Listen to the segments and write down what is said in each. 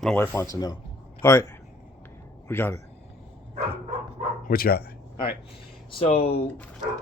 My wife wants to know. All right, we got it. What you got? All right. So,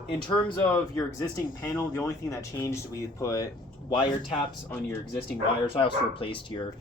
in terms of your existing panel, the only thing that changed is we put wire taps on your existing wires. I also replaced your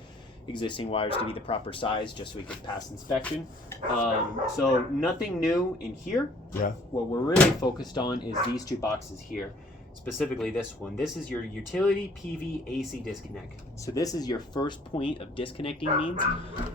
existing wires to be the proper size just so we could pass inspection. So nothing new in here. Yeah. What we're really focused on is these two boxes here. Specifically this one. This is your utility PV AC disconnect. So this is your first point of disconnecting means.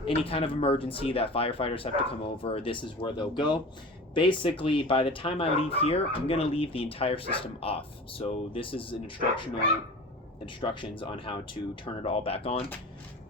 Any kind of emergency that firefighters have to come over, this is where they'll go. Basically, by the time I leave here, I'm going to leave the entire system off. So this is an instructions on how to turn it all back on.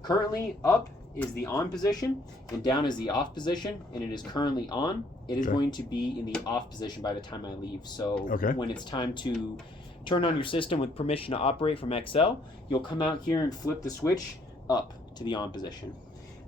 Currently, up is the on position, and down is the off position, and it is currently on. It is going to be in the off position by the time I leave. So when it's time to turn on your system with permission to operate from XL, you'll come out here and flip the switch up to the on position.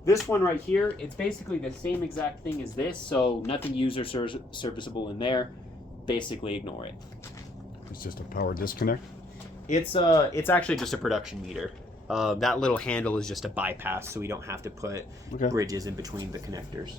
This one right here, it's basically the same exact thing as this, so nothing user serviceable in there. Basically ignore it. It's just a power disconnect? It's actually just a production meter. That little handle is just a bypass, so we don't have to put bridges in between the connectors.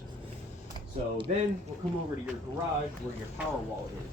So then we'll come over to your garage where your power wall is.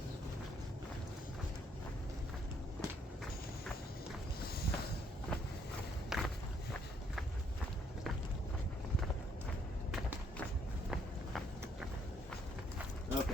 Okay,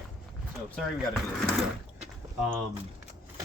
so sorry we gotta do this.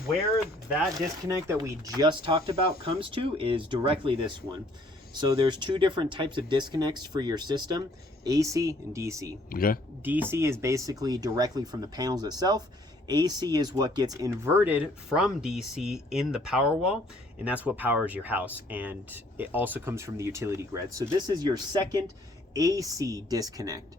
Where that disconnect that we just talked about comes to is directly this one. So there's two different types of disconnects for your system, AC and DC. Okay. DC is basically directly from the panels itself. AC is what gets inverted from DC in the power wall, and that's what powers your house, and it also comes from the utility grid. So this is your second AC disconnect.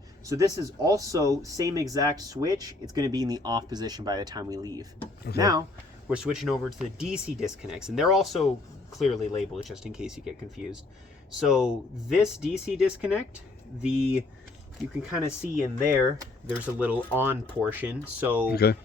So this is also same exact switch. It's going to be in the off position by the time we leave. Okay. Now we're switching over to the DC disconnects, and they're also clearly labeled just in case you get confused. So this DC disconnect, you can kind of see in there, there's a little on portion. So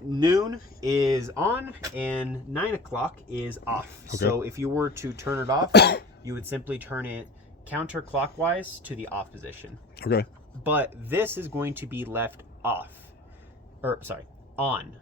noon is on and 9 o'clock is off. So if you were to turn it off, you would simply turn it counterclockwise to the off position. Okay. But this is going to be left off, or sorry, on.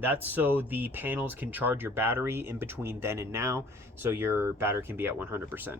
That's so the panels can charge your battery in between then and now, so your battery can be at 100%.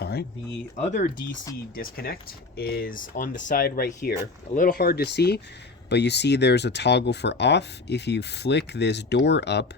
All right. The other DC disconnect is on the side right here. A little hard to see, but you see there's a toggle for off. If you flick this door up,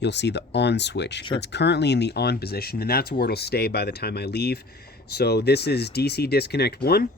you'll see the on switch. It's currently in the on position, and that's where it'll stay by the time I leave. So this is DC disconnect 1.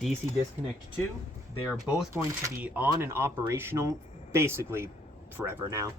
DC disconnect 2, they're both going to be on and operational basically forever now.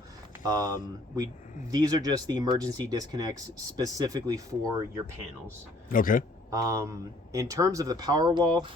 These are just the emergency disconnects specifically for your panels. Okay. In terms of the power wall,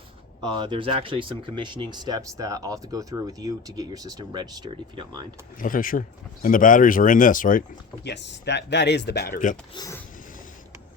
there's actually some commissioning steps that I'll have to go through with you to get your system registered, if you don't mind. Okay, sure. And the batteries are in this, right? Yes, that is the battery. Yep.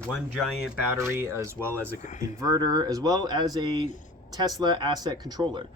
One giant battery, as well as an inverter, as well as a Tesla asset controller.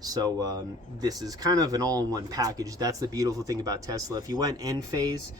So this is kind of an all-in-one package. That's the beautiful thing about Tesla. If you went N-phase,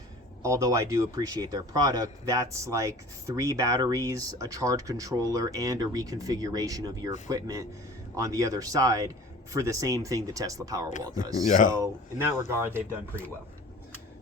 although I do appreciate their product, that's like 3 batteries, a charge controller, and a reconfiguration of your equipment on the other side for the same thing the Tesla Powerwall does. Yeah. So in that regard, they've done pretty well.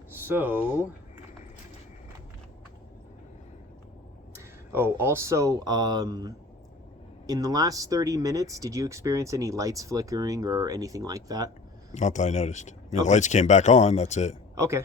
So, also, in the last 30 minutes, did you experience any lights flickering or anything like that? Not that I noticed. I mean, the lights came back on, that's it. Okay.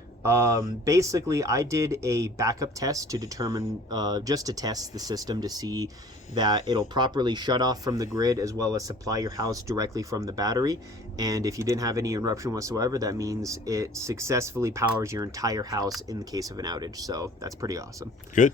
Basically, I did a backup test to determine, just to test the system to see that it'll properly shut off from the grid as well as supply your house directly from the battery. And if you didn't have any interruption whatsoever, that means it successfully powers your entire house in the case of an outage. So that's pretty awesome. Good.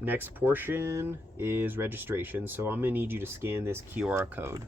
Next portion is registration. So I'm going to need you to scan this QR code.